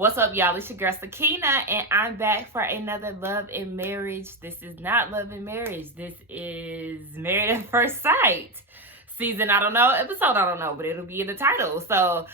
What's up, y'all? It's your girl, Christina, and I'm back for another Love and Marriage. This is not Love and Marriage. This is Married at First Sight. Season, I don't know. Episode, I don't know, but it'll be in the title. So,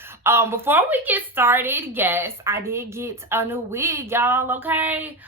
before we get started, yes, I did get a new wig, y'all, okay?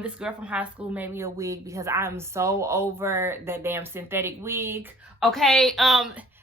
This girl from high school made me a wig because I'm so over that damn synthetic wig, okay?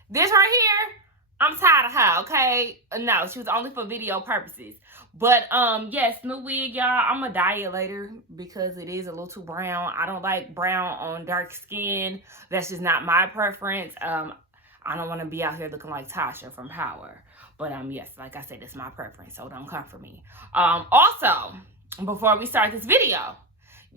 This right here, I'm tired of her, okay? No, she was only for video purposes. But, yes, new wig, y'all. I'm gonna dye it later because it is a little too brown. I don't like brown on dark skin. That's just not my preference. I don't want to be out here looking like Tasha from Power. But, yes, like I said, it's my preference, so don't come for me. Also, before we start this video,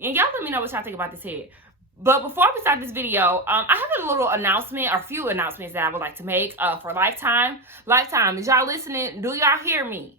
and y'all let me know what y'all think about this head. But before we start this video, I have a little announcement, or a few announcements that I would like to make for Lifetime. Lifetime, is y'all listening? Do y'all hear me?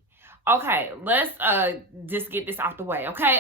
Okay, let's just get this out the way, okay?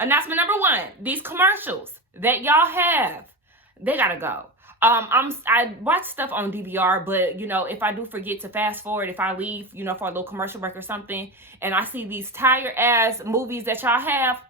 Announcement number one, these commercials that y'all have, they gotta go. I watch stuff on DVR, but, you know, if I do forget to fast forward, if I leave, you know, for a little commercial break or something, and I see these tired-ass movies that y'all have,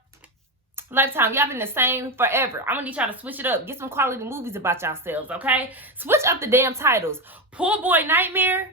Lifetime, y'all been the same forever. I'm gonna need y'all to switch it up. Get some quality movies about yourselves, okay? Switch up the damn titles. Poor Boy Nightmare,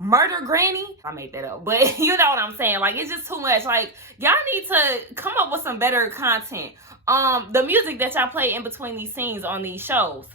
Murder Granny. I made that up, but you know what I'm saying. Like, it's just too much. Like, y'all need to come up with some better content. The music that y'all play in between these scenes on these shows,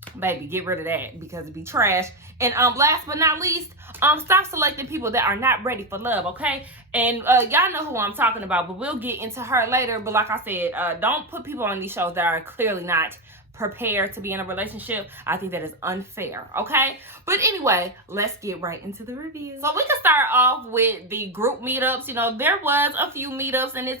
baby, get rid of that because it be trash. And last but not least, stop selecting people that are not ready for love, okay? And y'all know who I'm talking about, but we'll get into her later. But like I said, don't put people on these shows that are clearly not prepared to be in a relationship. I think that is unfair, okay? But anyway, let's get right into the review. So we can start off with the group meetups. You know, there was a few meetups in this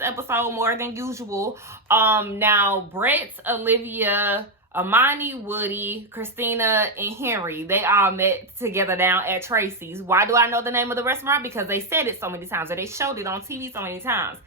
episode, more than usual. Now, Brett, Olivia, Amani, Woody, Christina, and Henry, they all met together down at Tracy's. Why do I know the name of the restaurant? Because they said it so many times, or they showed it on TV so many times.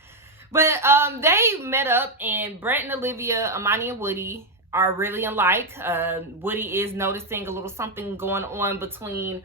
But they met up, and Brett and Olivia, Amani and Woody are really alike. Woody is noticing a little something going on between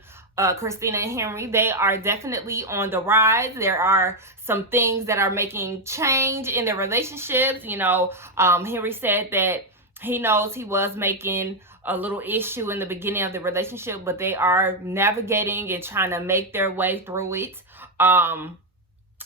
Christina and Henry. They are definitely on the rise. There are some things that are making change in their relationships. You know, Henry said that he knows he was making a little issue in the beginning of the relationship, but they are navigating and trying to make their way through it.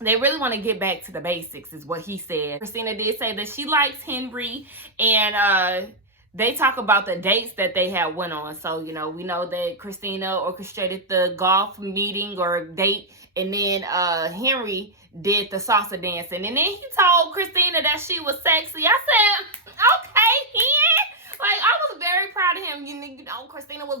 They really want to get back to the basics, is what he said. Christina did say that she likes Henry, and they talk about the dates that they had went on. So, you know, we know that Christina orchestrated the golf meeting or date, and then Henry did the salsa dancing. And then he told Christina that she was sexy. I said, okay, Hen. Like, I was very proud of him. You know, Christina was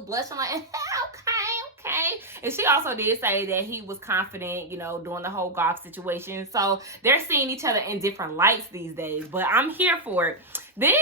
blushing like, okay. And she also did say that he was confident, you know, doing the whole golf situation. So they're seeing each other in different lights these days. But I'm here for it. Then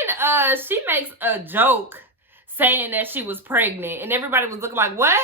she makes a joke saying that she was pregnant. And everybody was looking like, what?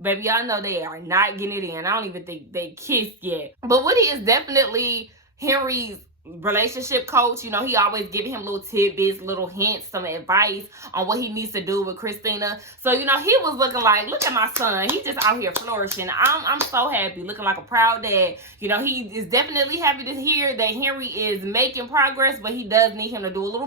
Baby, y'all know they are not getting it in. I don't even think they kissed yet. But Woody is definitely Henry's relationship coach. You know, he always giving him little tidbits, little hints, some advice on what he needs to do with Christina. So, you know, he was looking like, look at my son. He's just out here flourishing. I'm so happy, looking like a proud dad. You know, he is definitely happy to hear that Henry is making progress, but he does need him to do a little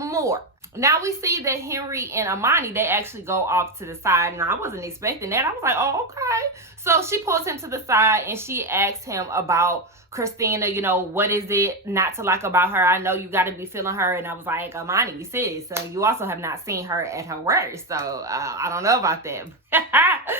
more. Now we see that Henry and Amani, they actually go off to the side, and I wasn't expecting that. I was like, oh, okay. So she pulls him to the side, and she asks him about Christina, you know, what is it not to like about her? I know you got to be feeling her. And I was like, Amani, sis, so you also have not seen her at her worst. So I don't know about that.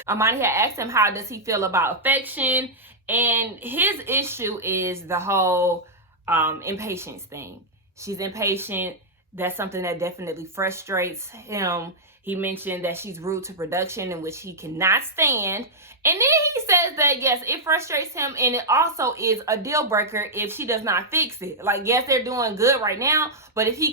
Amani had asked him, how does he feel about affection? And his issue is the whole impatience thing. She's impatient. That's something that definitely frustrates him. He mentioned that she's rude to production, in which he cannot stand. And then he says that, yes, it frustrates him, and it also is a deal breaker if she does not fix it. Like, yes, they're doing good right now, but if he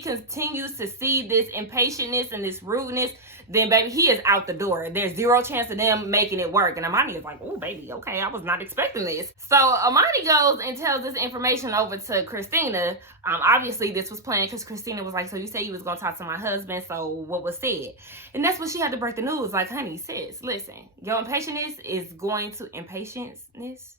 continues to see this impatientness and this rudeness, then, baby, he is out the door. There's zero chance of them making it work. And Amani is like, oh, baby, okay, I was not expecting this. So Amani goes and tells this information over to Christina. Obviously, this was planned because Christina was like, so you say you was going to talk to my husband, so what was said? And that's when she had to break the news. Like, honey, sis, listen, your impatientness is going to, impatientness?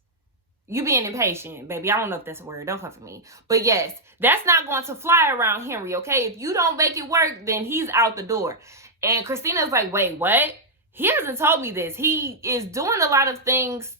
You being impatient, baby. I don't know if that's a word. Don't come for me. But yes, that's not going to fly around Henry, okay? If you don't make it work, then he's out the door. And Christina's like, wait, what? He hasn't told me this. He is doing a lot of things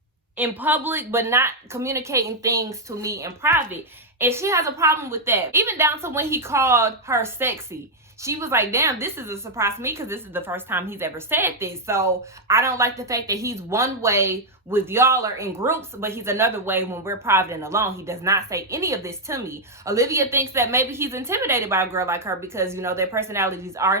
in public, but not communicating things to me in private. And she has a problem with that. Even down to when he called her sexy. She was like, damn, this is a surprise to me because this is the first time he's ever said this. So I don't like the fact that he's one way with y'all or in groups, but he's another way when we're private and alone. He does not say any of this to me. Olivia thinks that maybe he's intimidated by a girl like her because, you know, their personalities are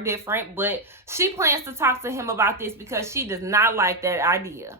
different. But she plans to talk to him about this because she does not like that idea.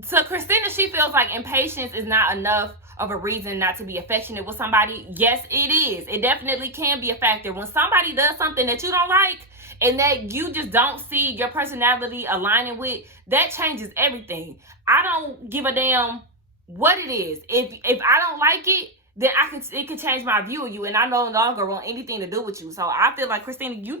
To Christina, she feels like impatience is not enough of a reason not to be affectionate with somebody. Yes, it is. It definitely can be a factor. When somebody does something that you don't like and that you just don't see your personality aligning with, that changes everything. I don't give a damn what it is. If I don't like it, then it can change my view of you, and I no longer want anything to do with you. So I feel like, Christina, you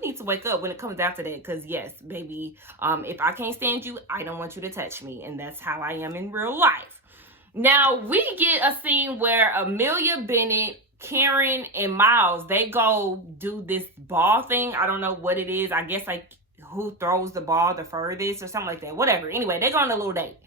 need to wake up when it comes down to that. Because yes, baby, if I can't stand you, I don't want you to touch me, and that's how I am in real life. Now we get a scene where Amelia, Bennett, Karen, and Miles, they go do this ball thing. I don't know what it is. I guess like who throws the ball the furthest or something like that. Whatever. Anyway, they go on a little date.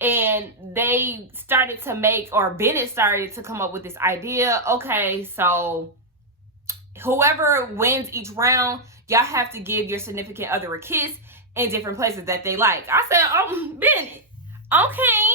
And they started to Bennett started to come up with this idea. Okay, so whoever wins each round, y'all have to give your significant other a kiss in different places that they like. I said, Bennett, okay.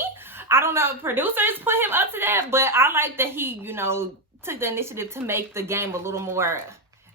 I don't know if producers put him up to that, but I like that he, you know, took the initiative to make the game a little more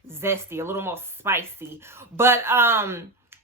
zesty, a little more spicy. But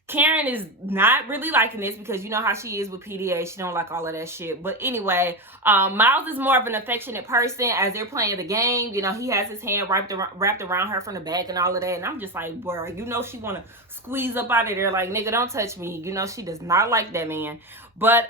Karen is not really liking this because you know how she is with PDA. She don't like all of that shit. But anyway, Miles is more of an affectionate person as they're playing the game. You know, he has his hand wrapped around her from the back and all of that. And I'm just like, bro, you know she want to squeeze up out of there like, nigga, don't touch me. You know, she does not like that man. But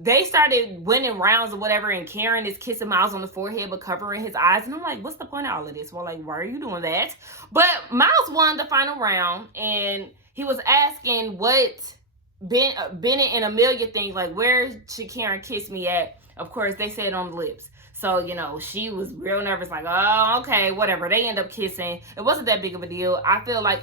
they started winning rounds or whatever, and Karen is kissing Miles on the forehead but covering his eyes. And I'm like, what's the point of all of this? Well, like, why are you doing that? But Miles won the final round, and he was asking what Bennett and Amelia think, like, where should Karen kiss me at? Of course, they said on the lips. So, you know, she was real nervous, like, oh, okay, whatever. They end up kissing. It wasn't that big of a deal. I feel like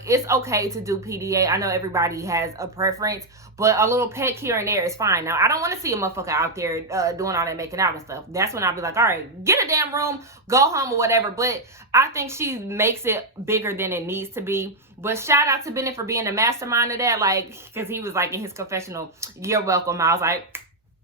it's okay to do PDA. I know everybody has a preference, but a little peck here and there is fine. Now, I don't want to see a motherfucker out there doing all that making out and stuff. That's when I'll be like, all right, get a damn room, go home or whatever. But I think she makes it bigger than it needs to be. But shout out to Bennett for being the mastermind of that, like, because he was like in his confessional, you're welcome. I was like,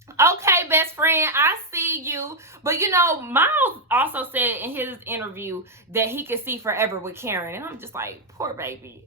okay, best friend, I see you. But, you know, Miles also said in his interview that he could see forever with Karen. And I'm just like, poor baby.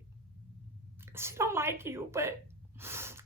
She don't like you, but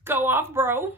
go off, bro.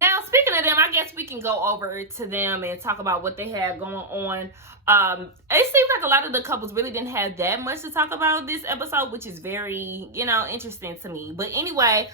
Now, speaking of them, I guess we can go over to them and talk about what they have going on. It seems like a lot of the couples really didn't have that much to talk about this episode, which is very, you know, interesting to me. But anyway,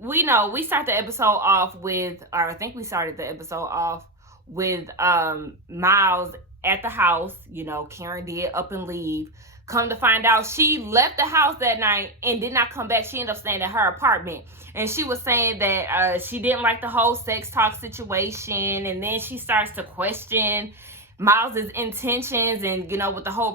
we start the episode off with, or I think we started the episode off with Miles at the house. You know, Karen did up and leave. Come to find out, she left the house that night and did not come back. She ended up staying at her apartment. And she was saying that she didn't like the whole sex talk situation. And then she starts to question Miles's intentions and, you know, with the whole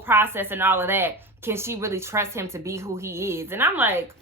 process and all of that. Can she really trust him to be who he is? And I'm like,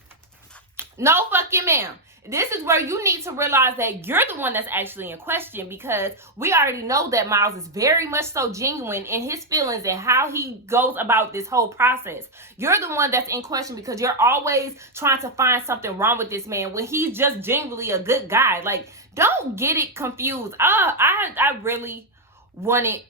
no fucking ma'am. This is where you need to realize that you're the one that's actually in question, because we already know that Miles is very much so genuine in his feelings and how he goes about this whole process. You're the one that's in question because you're always trying to find something wrong with this man when he's just genuinely a good guy. Like, don't get it confused. I really wanted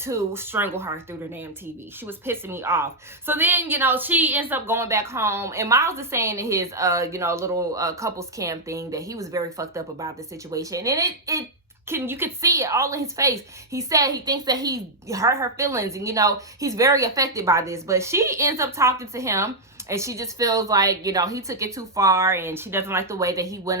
to strangle her through the damn TV. She was pissing me off. So then, you know, she ends up going back home, and Miles is saying in his, you know, little couples cam thing that he was very fucked up about the situation. And you could see it all in his face. He said he thinks that he hurt her feelings, and, you know, he's very affected by this. But she ends up talking to him, and she just feels like, you know, he took it too far, and she doesn't like the way that he went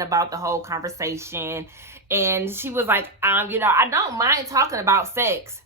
about the whole conversation. And she was like, you know, I don't mind talking about sex.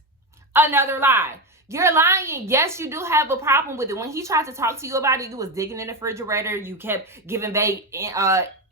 Another lie. You're lying. Yes, you do have a problem with it. When he tried to talk to you about it, you was digging in the refrigerator. You kept giving babe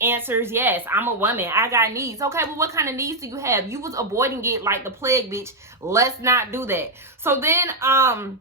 answers, yes, I'm a woman, I got needs. Okay, well, what kind of needs do you have? You was avoiding it like the plague, bitch. Let's not do that. So then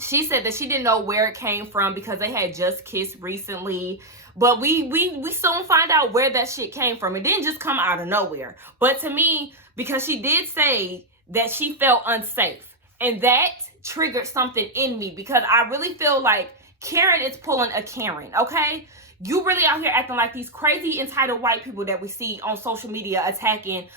she said that she didn't know where it came from because they had just kissed recently. But we soon find out where that shit came from. It didn't just come out of nowhere. But to me, because she did say that she felt unsafe, and that triggered something in me, because I really feel like Karen is pulling a Karen, okay? You really out here acting like these crazy entitled white people that we see on social media attacking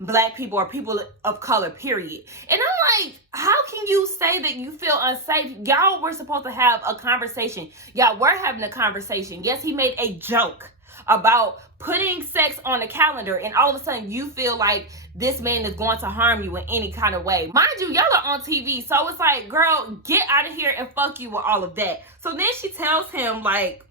black people or people of color, period. And I'm like, how can you say that you feel unsafe? Y'all were supposed to have a conversation. Y'all were having a conversation. Yes, he made a joke about putting sex on the calendar, and all of a sudden you feel like this man is going to harm you in any kind of way. Mind you, y'all are on TV, so it's like, girl, get out of here and fuck you with all of that. So then she tells him, like,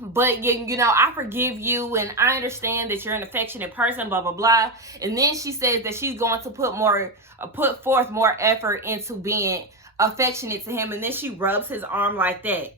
but you know, I forgive you and I understand that you're an affectionate person, blah blah blah. And then she says that she's going to put forth more effort into being affectionate to him, and then she rubs his arm like that.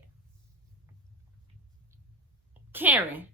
Karen,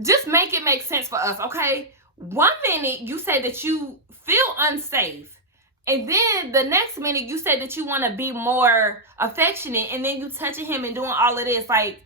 just make it make sense for us, okay? 1 minute you say that you feel unsafe, and then the next minute you say that you want to be more affectionate, and then you touching him and doing all of this. Like,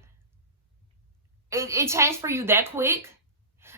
it changed for you that quick?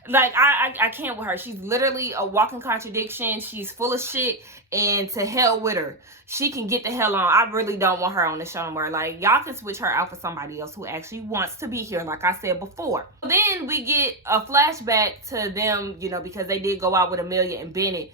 Like, I can't with her. She's literally a walking contradiction. She's full of shit, and to hell with her. She can get the hell on. I really don't want her on the show no more. Like, y'all can switch her out for somebody else who actually wants to be here, like I said before. Then we get a flashback to them, you know, because they did go out with Amelia and Bennett.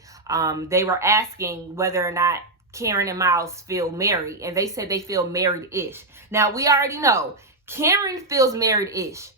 They were asking whether or not Karen and Miles feel married, and they said they feel married-ish. Now, we already know Karen feels married-ish.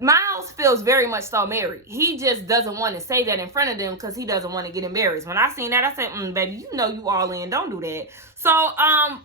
Miles feels very much so married. He just doesn't want to say that in front of them because he doesn't want to get embarrassed. When I seen that, I said, baby, you know you all in. Don't do that. So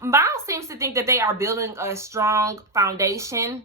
Miles seems to think that they are building a strong foundation.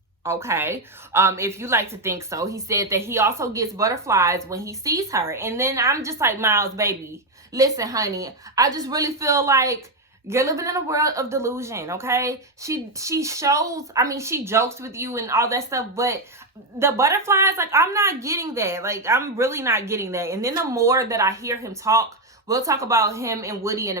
Okay. If you like to think so. He said that he also gets butterflies when he sees her. And then I'm just like, Miles, baby, listen, honey, I just really feel like you're living in a world of delusion, okay? She shows, I mean, she jokes with you and all that stuff, but the butterflies, like, I'm not getting that. Like, I'm really not getting that. And then the more that I hear him talk, we'll talk about him and Woody in a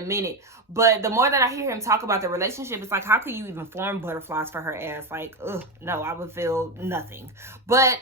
minute, but the more that I hear him talk about the relationship, it's like, how could you even form butterflies for her ass? Like, ugh, no, I would feel nothing. But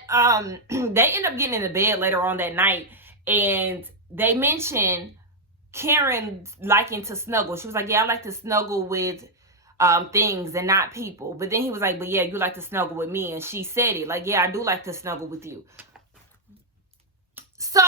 they end up getting in the bed later on that night, and they mention Karen liking to snuggle. She was like, yeah, I like to snuggle with things and not people. But then he was like, but yeah, you like to snuggle with me. And she said it, like, yeah, I do like to snuggle with you. So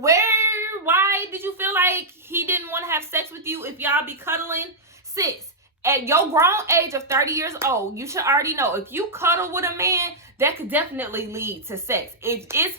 why did you feel like he didn't want to have sex with you if y'all be cuddling? Sis, at your grown age of 30 years old, you should already know, if you cuddle with a man, that could definitely lead to sex. If it's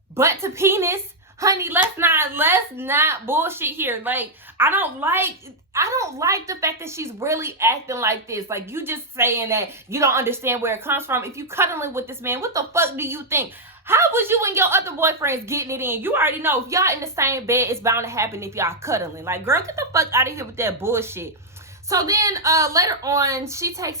butt to penis, honey, let's not bullshit here. Like, I don't like the fact that she's really acting like this. Like, you just saying that you don't understand where it comes from. If you cuddling with this man, what the fuck do you think? How was you and your other boyfriends getting it in? You already know, if y'all in the same bed, it's bound to happen if y'all cuddling. Like, girl, get the fuck out of here with that bullshit. So then later on, she takes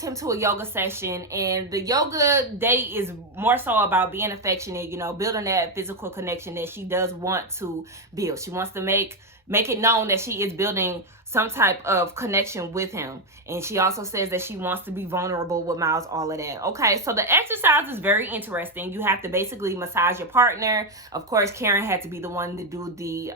him to a yoga session, and the yoga date is more so about being affectionate, you know, building that physical connection that she does want to build. She wants to make it known that she is building some type of connection with him. And she also says that she wants to be vulnerable with Miles, all of that. Okay, so the exercise is very interesting. You have to basically massage your partner. Of course, Karen had to be the one to do the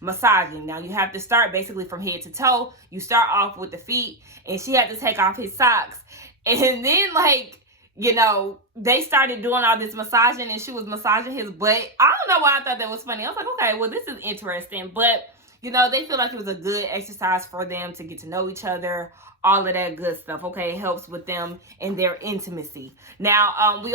massaging. Now, you have to start basically from head to toe. You start off with the feet, and she had to take off his socks. And then, like, you know, they started doing all this massaging, and she was massaging his butt. I don't know why I thought that was funny. I was like, okay, well, this is interesting. But, you know, they feel like it was a good exercise for them to get to know each other, all of that good stuff. Okay, it helps with them and their intimacy. Now, we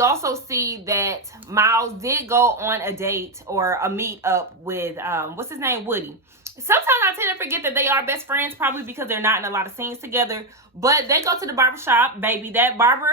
also see that Miles did go on a date or a meetup with, what's his name, Woody. Sometimes I tend to forget that they are best friends, probably because they're not in a lot of scenes together. But they go to the barbershop, baby. That barber,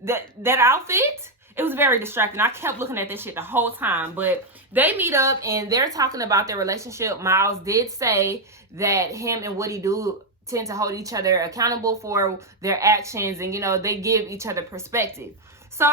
that outfit, it was very distracting. I kept looking at this shit the whole time. But they meet up and they're talking about their relationship. Miles did say that him and Woody do tend to hold each other accountable for their actions, and, you know, they give each other perspective. So,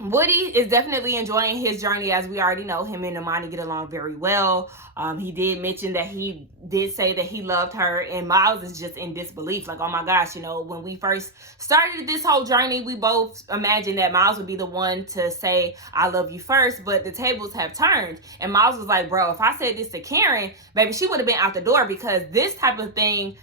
Woody is definitely enjoying his journey. As we already know, him and Imani get along very well. He did mention that he did say that he loved her, and Miles is just in disbelief. Like, oh my gosh, you know, when we first started this whole journey, we both imagined that Miles would be the one to say, I love you first, but the tables have turned. And Miles was like, bro, if I said this to Karen, baby, she would have been out the door, because this type of thing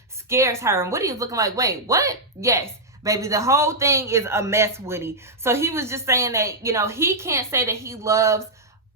scares her. And Woody is looking like, wait, what? Yes. Baby, the whole thing is a mess, Woody. So he was just saying that, you know, he can't say that he loves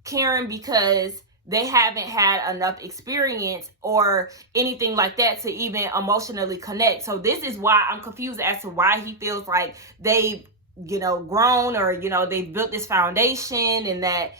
Karen because they haven't had enough experience or anything like that to even emotionally connect. So this is why I'm confused as to why he feels like they, you know, grown, or, you know, they've built this foundation, and that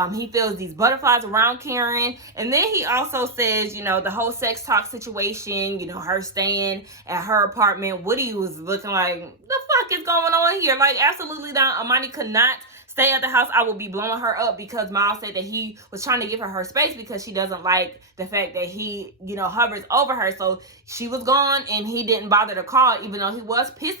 he feels these butterflies around Karen. And then he also says, you know, the whole sex talk situation, you know, her staying at her apartment, Woody was looking like, the fuck is going on here? Like, absolutely not. Imani could not stay at the house. I would be blowing her up, because Miles said that he was trying to give her space because she doesn't like the fact that he, you know, hovers over her. So she was gone, and he didn't bother to call, even though he was pissed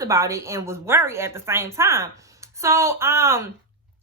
about it and was worried at the same time. So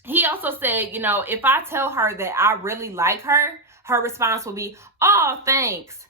he also said, you know, if I tell her that I really like her, her response will be, oh, thanks.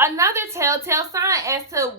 Another telltale sign as to,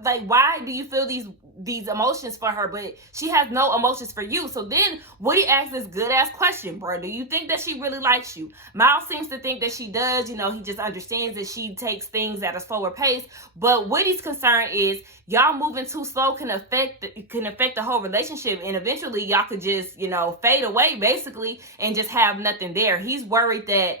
like, why do you feel these emotions for her, but she has no emotions for you? So then Woody asks this good ass question, bro. Do you think that she really likes you? Miles seems to think that she does. You know, he just understands that she takes things at a slower pace. But Woody's concern is y'all moving too slow can affect the whole relationship, and eventually y'all could just, you know, fade away basically and just have nothing there. He's worried that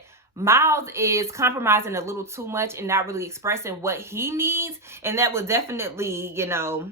Miles is compromising a little too much and not really expressing what he needs, and that will definitely, you know,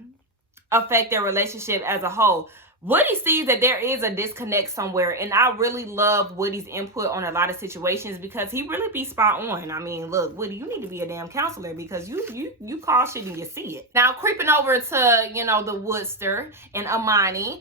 affect their relationship as a whole. Woody sees that there is a disconnect somewhere, and I really love Woody's input on a lot of situations, because he really be spot on. I mean, look, Woody, you need to be a damn counselor, because you call shit and you see it. Now, creeping over to, you know, the Woodster and Imani,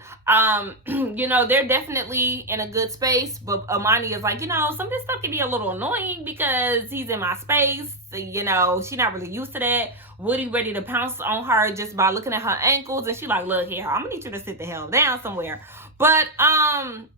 you know, they're definitely in a good space, but Imani is like, you know, some of this stuff can be a little annoying because he's in my space. You know, she's not really used to that. Woody ready to pounce on her just by looking at her ankles, and she like, look here, I'm gonna need you to sit the hell down somewhere. But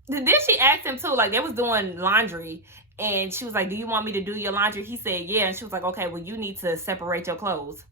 then she asked him too, like, they was doing laundry, and she was like, do you want me to do your laundry? He said yeah, and she was like, okay, well, you need to separate your clothes.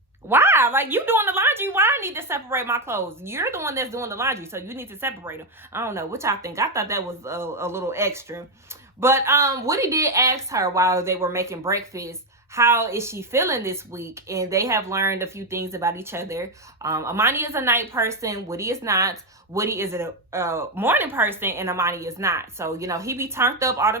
Why? Like, you doing the laundry, why I need to separate my clothes? You're the one that's doing the laundry, so you need to separate them. I don't know what y'all think. I thought that was a little extra. But Woody did ask her while they were making breakfast, how is she feeling this week? And they have learned a few things about each other. Imani is a night person. Woody is not. Woody is a morning person, and Imani is not. So, you know, he be turned up all the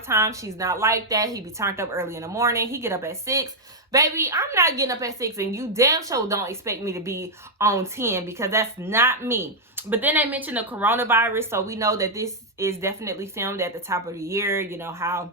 time. She's not like that. He be turned up early in the morning. He get up at 6. Baby, I'm not getting up at 6, and you damn sure don't expect me to be on 10, because that's not me. But then they mentioned the coronavirus, so we know that this is definitely filmed at the top of the year. You know how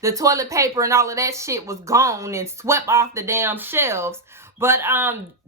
the toilet paper and all of that shit was gone and swept off the damn shelves. But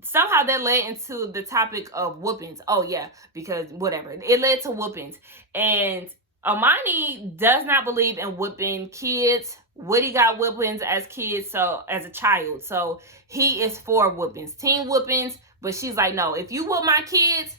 somehow that led into the topic of whoopings. Oh yeah, because whatever. It led to whoopings. And Imani does not believe in whooping kids. Woody got whoopings as kids, so as a child. So he is for whoopings. Teen whoopings. But she's like, no, if you whoop my kids,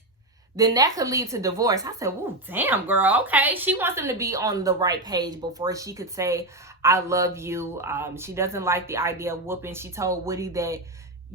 then that could lead to divorce. I said, oh, damn, girl. Okay. She wants them to be on the right page before she could say, I love you. She doesn't like the idea of whooping. She told Woody that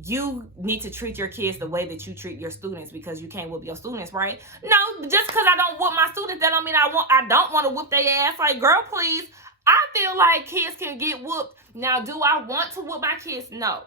you need to treat your kids the way that you treat your students, because you can't whoop your students, right? No, just because I don't whoop my students, that don't mean I don't want to whoop their ass. Like, girl, please. I feel like kids can get whooped. Now, do I want to whoop my kids? No.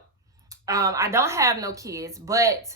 I don't have no kids, but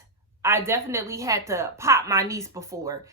I definitely had to pop my niece before.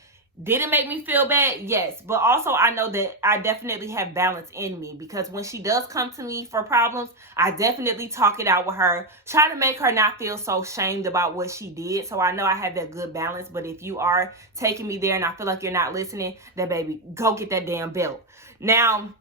Did it make me feel bad? Yes. But also, I know that I definitely have balance in me, because when she does come to me for problems, I definitely talk it out with her, try to make her not feel so shamed about what she did. So I know I have that good balance. But if you are taking me there and I feel like you're not listening, then baby, go get that damn belt. Now,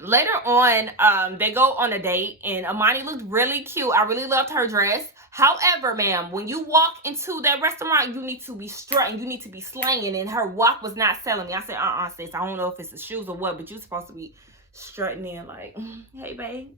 later on, they go on a date, and Imani looked really cute. I really loved her dress. However, ma'am, when you walk into that restaurant, you need to be strutting. You need to be slanging, and her walk was not selling me. I said, sis, I don't know if it's the shoes or what, but you're supposed to be strutting in like, hey, babe,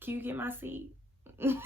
can you get my seat? And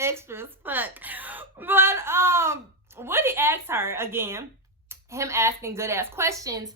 extra as fuck. But Woody asked her again, him asking good ass questions,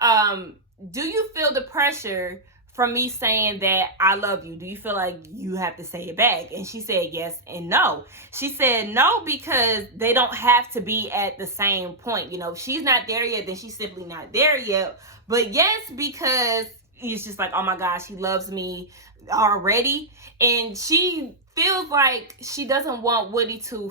do you feel the pressure from me saying that I love you? Do you feel like you have to say it back? And she said yes and no. She said no because they don't have to be at the same point. You know, if she's not there yet, then she's simply not there yet. But yes, because it's just like, oh my gosh, he loves me already. And she feels like she doesn't want Woody to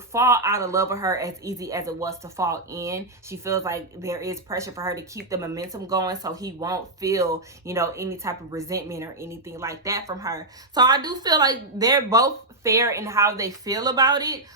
fall out of love with her as easy as it was to fall in. She feels like there is pressure for her to keep the momentum going so he won't feel, you know, any type of resentment or anything like that from her. So I do feel like they're both fair in how they feel about it.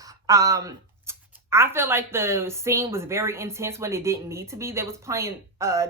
I feel like the scene was very intense when it didn't need to be. They was playing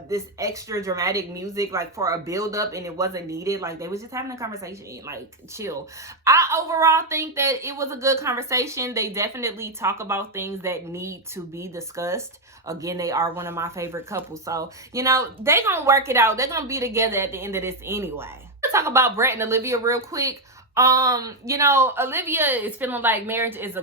this extra dramatic music like for a build up, and it wasn't needed. Like they was just having a conversation, like chill. I overall think that it was a good conversation. They definitely talk about things that need to be discussed. Again, they are one of my favorite couples. So, you know, they gonna work it out. They're gonna be together at the end of this anyway. Let's talk about Brett and Olivia real quick. You know, Olivia is feeling like marriage is a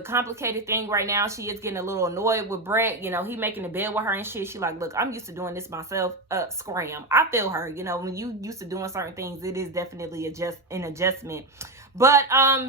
complicated thing right now. She is getting a little annoyed with Brett. You know, he making the bed with her and shit. She like, look, I'm used to doing this myself. Scram. I feel her. You know, when you used to doing certain things, it is definitely an adjustment. But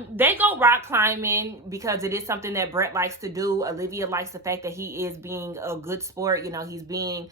they go rock climbing because it is something that Brett likes to do. Olivia likes the fact that he is being a good sport. You know, he's being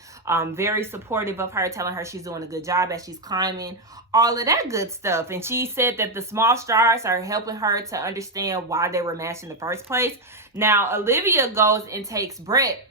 very supportive of her, telling her she's doing a good job as she's climbing, all of that good stuff. And she said that the small stars are helping her to understand why they were matched in the first place. Now, Olivia goes and takes Brett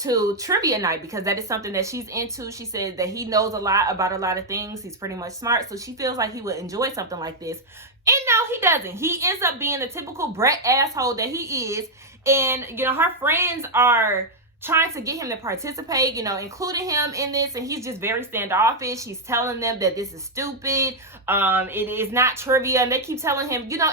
to trivia night because that is something that she's into. She said that he knows a lot about a lot of things. He's pretty much smart. So she feels like he would enjoy something like this. And no, he doesn't. He ends up being the typical Brett asshole that he is. And, you know, her friends are trying to get him to participate, you know, including him in this, and he's just very standoffish. He's telling them that this is stupid. It is not trivia, and they keep telling him, you know,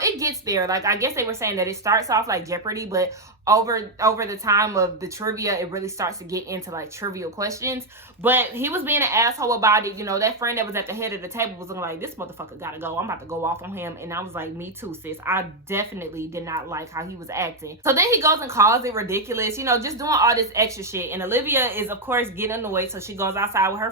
it gets there. Like, I guess they were saying that it starts off like Jeopardy, but over the time of the trivia, it really starts to get into like trivial questions. But he was being an asshole about it. You know, that friend that was at the head of the table was looking like, this motherfucker gotta go. I'm about to go off on him. And I was like, me too, sis. I definitely did not like how he was acting. So then he goes and calls it ridiculous, you know, just doing all this extra shit. And Olivia is, of course, getting annoyed. So she goes outside with her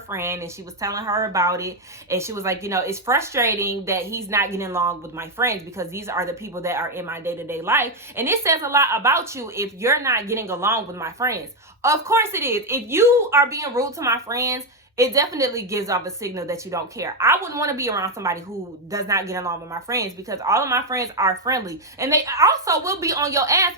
friend and she was telling her about it. And she was like, you know, it's frustrating that he's not getting along with my friends because these are the people that are in my day-to-day life. And it says a lot about you if you're not getting along with my friends. Of course it is. If you are being rude to my friends, it definitely gives off a signal that you don't care. I wouldn't want to be around somebody who does not get along with my friends because all of my friends are friendly. And they also will be on your ass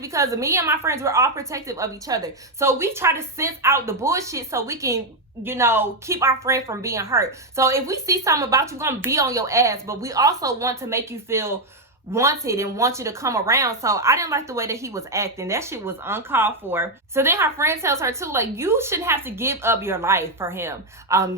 because me and my friends, we're all protective of each other. So we try to sense out the bullshit so we can, you know, keep our friend from being hurt. So if we see something about you, we're going to be on your ass. But we also want to make you feel wanted and want you to come around. So I didn't like the way that he was acting. That shit was uncalled for. So then her friend tells her too, like, you shouldn't have to give up your life for him.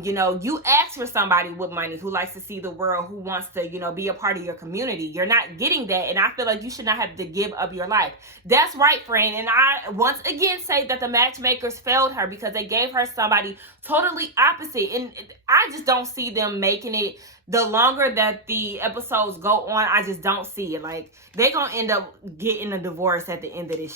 You know, you ask for somebody with money who likes to see the world, who wants to, you know, be a part of your community. You're not getting that, and I feel like you should not have to give up your life. That's right, friend. And I once again say that the matchmakers failed her because they gave her somebody totally opposite, and I just don't see them making it. The longer that the episodes go on, I just don't see it. Like, they gonna end up getting a divorce at the end of this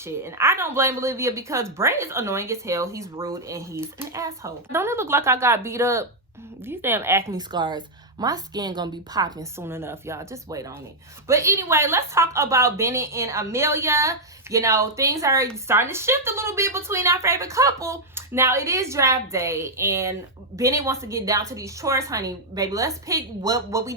shit. And I don't blame Olivia because Brett is annoying as hell. He's rude and he's an asshole. Don't it look like I got beat up? These damn acne scars. My skin gonna be popping soon enough, y'all. Just wait on it. But anyway, let's talk about Bennett and Amelia. You know, things are starting to shift a little bit between our favorite couple. Now, it is draft day, and Bennett wants to get down to these chores, honey. Baby, let's pick what we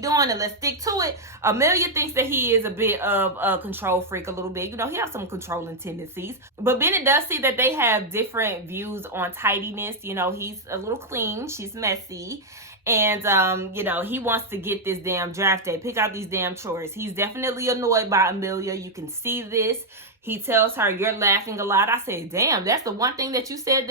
doing, and let's stick to it. Amelia thinks that he is a bit of a control freak a little bit. You know, he has some controlling tendencies. But Bennett does see that they have different views on tidiness. You know, he's a little clean. She's messy. And, you know, he wants to get this damn draft day, pick out these damn chores. He's definitely annoyed by Amelia. You can see this. He tells her, you're laughing a lot. I said, damn, that's the one thing that you said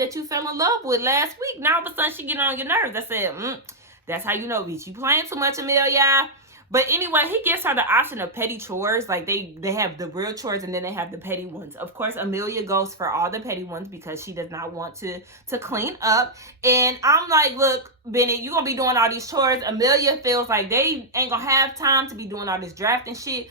that you fell in love with last week. Now all of a sudden she get on your nerves. I said, that's how you know, bitch. You playing too much, Amelia. But anyway, he gives her the option of petty chores. Like, they have the real chores and then they have the petty ones. Of course, Amelia goes for all the petty ones because she does not want to clean up. And I'm like, look, Bennett, you're going to be doing all these chores. Amelia feels like they ain't going to have time to be doing all this drafting shit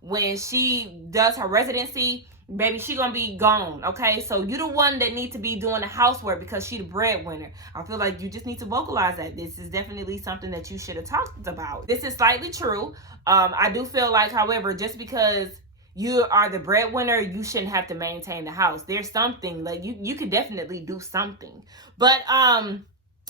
when she does her residency. baby, she gonna be gone, okay? So you the one that need to be doing the housework because she the breadwinner. I feel like you just need to vocalize that. This is definitely something that you should have talked about. This is slightly true. I do feel like, however, just because you are the breadwinner, you shouldn't have to maintain the house. There's something, like, you could definitely do something. But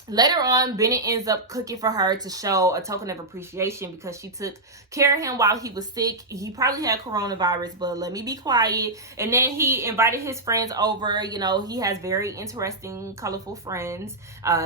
later on, Bennett ends up cooking for her to show a token of appreciation because she took care of him while he was sick. He probably had coronavirus, but let me be quiet. And then he invited his friends over. You know, he has very interesting, colorful friends.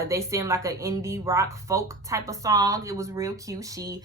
They sing like an indie rock folk type of song. It was real cute. She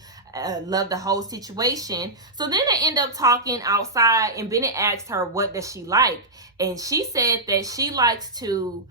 loved the whole situation. So then they end up talking outside, and Bennett asked her, what does she like? And she said that she likes to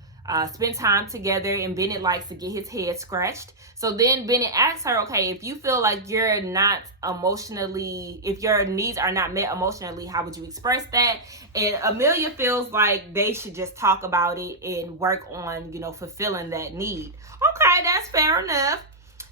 spend time together, and Bennett likes to get his head scratched. So then Bennett asks her, okay, if you feel like you're not emotionally, if your needs are not met emotionally, how would you express that? And Amelia feels like they should just talk about it and work on, you know, fulfilling that need. Okay, that's fair enough.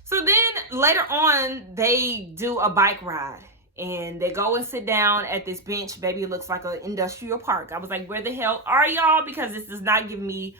So then later on, they do a bike ride. And they go and sit down at this bench. Baby, it looks like an industrial park. I was like, where the hell are y'all? Because this does not give me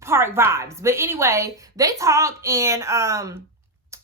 park vibes. But anyway, they talk, and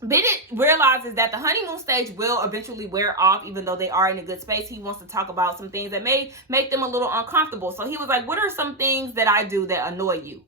Bennett realizes that the honeymoon stage will eventually wear off, even though they are in a good space. He wants to talk about some things that may make them a little uncomfortable. So he was like, what are some things that I do that annoy you?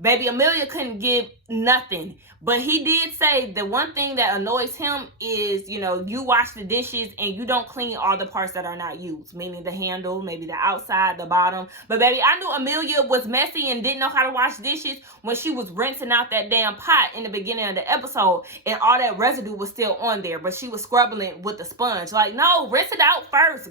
Baby, Amelia couldn't give nothing. But he did say the one thing that annoys him is, you know, you wash the dishes and you don't clean all the parts that are not used, meaning the handle, maybe the outside, the bottom. But baby, I knew Amelia was messy and didn't know how to wash dishes when she was rinsing out that damn pot in the beginning of the episode, and all that residue was still on there, but she was scrubbing it with the sponge. Like, no, rinse it out first,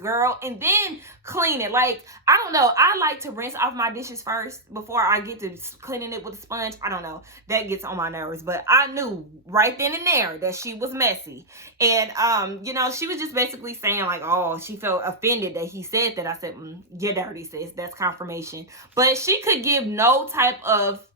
girl, and then clean it. Like, I don't know. I like to rinse off my dishes first before I get to cleaning it with a sponge. I don't know. That gets on my nerves. But I knew right then and there that she was messy. And, you know, she was just basically saying like, oh, she felt offended that he said that. I said, you're dirty, sis. That's confirmation. But she could give no type of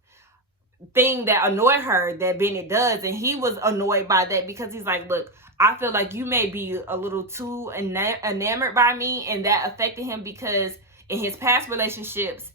thing that annoyed her that Bennett does. And he was annoyed by that because he's like, look, I feel like you may be a little too enamored by me, and that affected him because in his past relationships,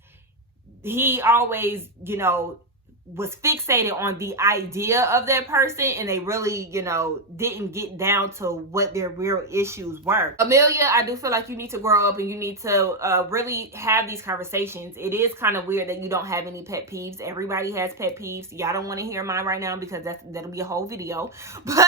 he always, you know, was fixated on the idea of that person, and they really, you know, didn't get down to what their real issues were. Amelia, I do feel like you need to grow up and you need to really have these conversations. It is kind of weird that you don't have any pet peeves. Everybody has pet peeves. Y'all don't want to hear mine right now because that'll be a whole video. But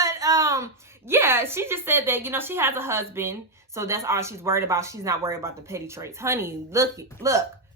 yeah, she just said that, you know, she has a husband, so that's all she's worried about. She's not worried about the petty traits. Honey, look.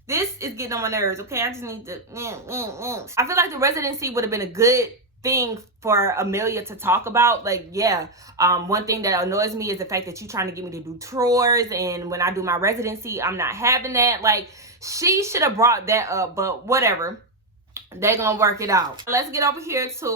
This is getting on my nerves, okay? I just need to... I feel like the residency would have been a good thing for Amelia to talk about. Like, yeah, one thing that annoys me is the fact that you're trying to get me to do chores, and when I do my residency, I'm not having that. Like, she should have brought that up, but whatever. They're gonna work it out. Let's get over here to,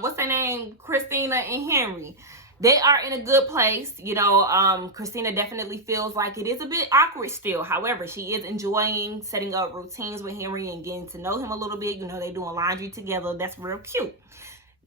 what's their name? Christina and Henry. They are in a good place. You know, Christina definitely feels like it is a bit awkward still. However, she is enjoying setting up routines with Henry and getting to know him a little bit. You know, they doing laundry together. That's real cute.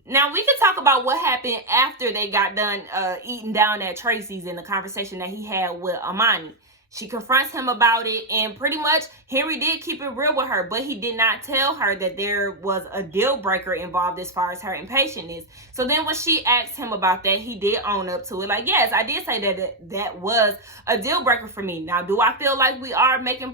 Now, we can talk about what happened after they got done eating down at Tracy's and the conversation that he had with Amani. She confronts him about it, and pretty much Henry did keep it real with her, but he did not tell her that there was a deal breaker involved as far as her impatience. So then when she asked him about that, he did own up to it. Like, yes, I did say that was a deal breaker for me. Now, do I feel like we are making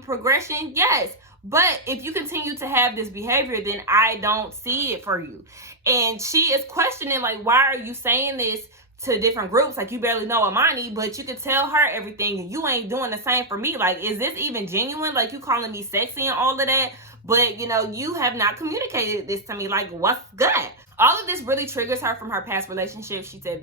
progression? Yes. But if you continue to have this behavior, then I don't see it for you. And she is questioning, like, why are you saying this to different groups? Like, you barely know Amani, but you could tell her everything, and you ain't doing the same for me. Like, is this even genuine? Like, you calling me sexy and all of that, but, you know, you have not communicated this to me. Like, what's good? All of this really triggers her from her past relationship, she said,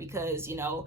because, you know,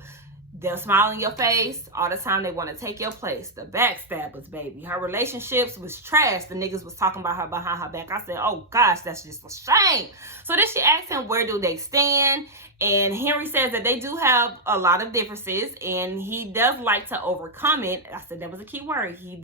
they'll smile in your face all the time. They want to take your place. The backstabbers, baby. Her relationships was trash. The niggas was talking about her behind her back. I said, oh gosh, that's just a shame. So then she asked him, where do they stand? And Henry says that they do have a lot of differences, and he does like to overcome it. I said that was a key word. He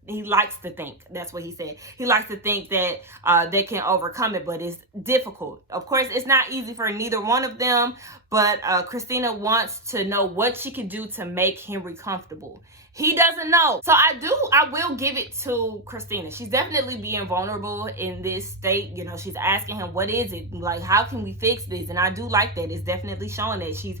likes to think. That's what he said. He likes to think that they can overcome it, but it's difficult. Of course, it's not easy for neither one of them, but Christina wants to know what she can do to make Henry comfortable. He doesn't know. So I will give it to Christina. She's definitely being vulnerable in this state. You know, she's asking him, what is it? Like, how can we fix this? And I do like that. It's definitely showing that she's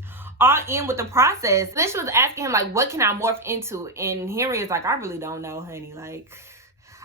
all in with the process. Then she was asking him, like, what can I morph into? And Henry is like, I really don't know, honey. Like,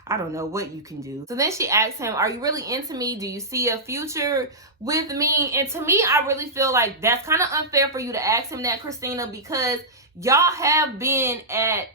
I don't know what you can do. So then she asked him, are you really into me? Do you see a future with me? And to me, I really feel like that's kind of unfair for you to ask him that, Christina, because y'all have been at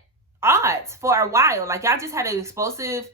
odds for a while. Like, y'all just had an explosive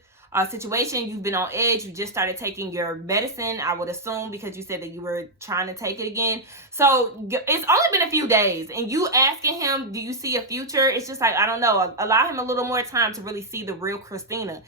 situation. You've been on edge. You just started taking your medicine, I would assume, because you said that you were trying to take it again. So it's only been a few days, and you asking him, do you see a future? It's just like, I don't know. Allow him a little more time to really see the real Christina,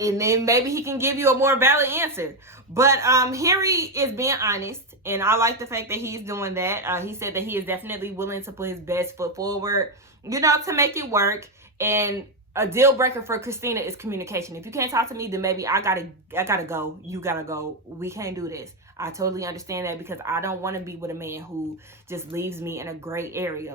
and then maybe he can give you a more valid answer. But Henry is being honest, and I like the fact that he's doing that. He said that he is definitely willing to put his best foot forward, you know, to make it work. And a deal breaker for Christina is communication. If you can't talk to me, then maybe I gotta go. You gotta go. We can't do this. I totally understand that, because I don't want to be with a man who just leaves me in a gray area.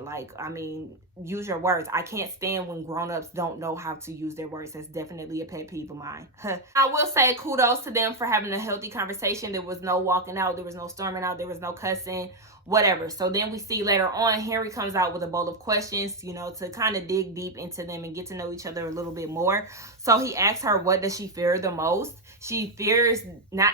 Like, I mean, use your words. I can't stand when grown-ups don't know how to use their words. That's definitely a pet peeve of mine. I will say kudos to them for having a healthy conversation. There was no walking out. There was no storming out. There was no cussing, whatever. So then we see later on, Henry comes out with a bowl of questions, you know, to kind of dig deep into them and get to know each other a little bit more. So he asks her, what does she fear the most? She fears not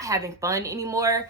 having fun anymore.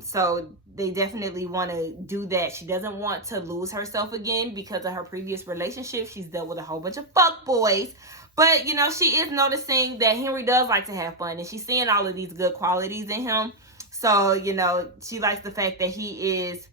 So they definitely want to do that. She doesn't want to lose herself again because of her previous relationship. She's dealt with a whole bunch of fuck boys. But, you know, she is noticing that Henry does like to have fun, and she's seeing all of these good qualities in him. So, you know, she likes the fact that he is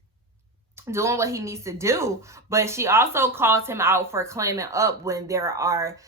doing what he needs to do, but she also calls him out for claiming up when there are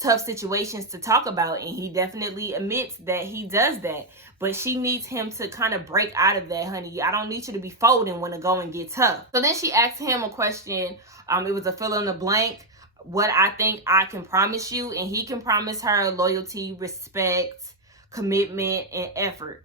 tough situations to talk about, and he definitely admits that he does that. But she needs him to kind of break out of that, honey. I don't need you to be folding when the going gets tough. So then she asked him a question. It was a fill in the blank. What I think I can promise you, and he can promise her loyalty, respect, commitment, and effort.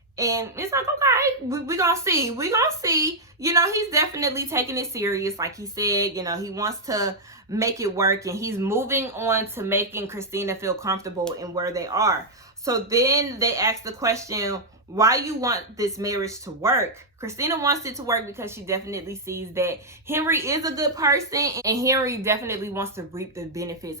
And it's like, okay, we're gonna see. We're gonna see. You know, he's definitely taking it serious. Like he said, you know, he wants to make it work, and he's moving on to making Christina feel comfortable in where they are. So then they ask the question, why you want this marriage to work? Christina wants it to work because she definitely sees that Henry is a good person, and Henry definitely wants to reap the benefits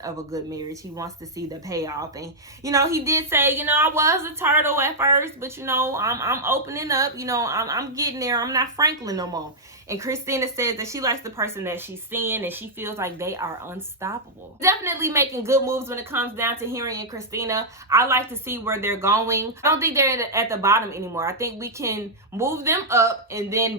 of a good marriage. He wants to see the payoff. And, you know, he did say, you know, I was a turtle at first, but, you know, I'm opening up. You know, I'm getting there. I'm not Franklin no more. And Christina says that she likes the person that she's seeing, and she feels like they are unstoppable. Definitely making good moves when it comes down to Henry and Christina. I like to see where they're going. I don't think they're at the bottom anymore. I think we can move them up and then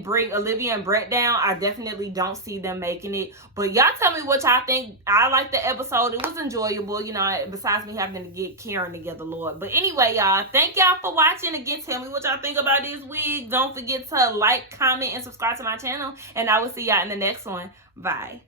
bring Olivia and Brett down. I definitely don't see them making it. But y'all tell me what y'all think. I like the episode. It was enjoyable, you know, besides me having to get Karen together, Lord. But anyway, y'all, thank y'all for watching. Again, tell me what y'all think about this week. Don't forget to like, comment, and subscribe to my channel. And I will see y'all in the next one. Bye.